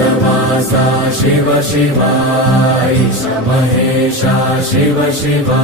कैलासवासा शिव शिवा ईश महेशा शिव शिवा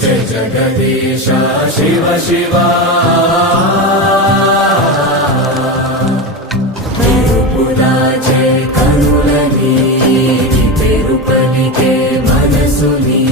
जय जगदीशा शिव शिवा तिरुपुराचे कनुलनी पेरु पलिके मनसुनी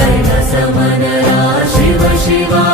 कैलासमनरा शिव शिवा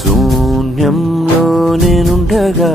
శూన్యంలో నేనుండగా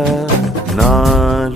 నా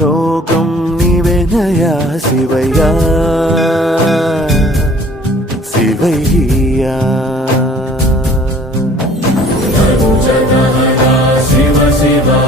లోకం నీవేనయా శివయ్యా శివయ్యా शिव शिवा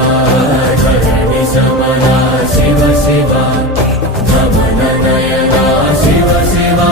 धरणि समना शिव शिवा नमन नयना शिव शिवा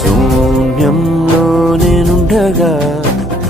శూన్యంలో నేనుండగా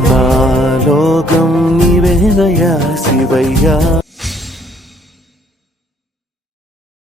నా లోకం నీవేనయా శివయ్యా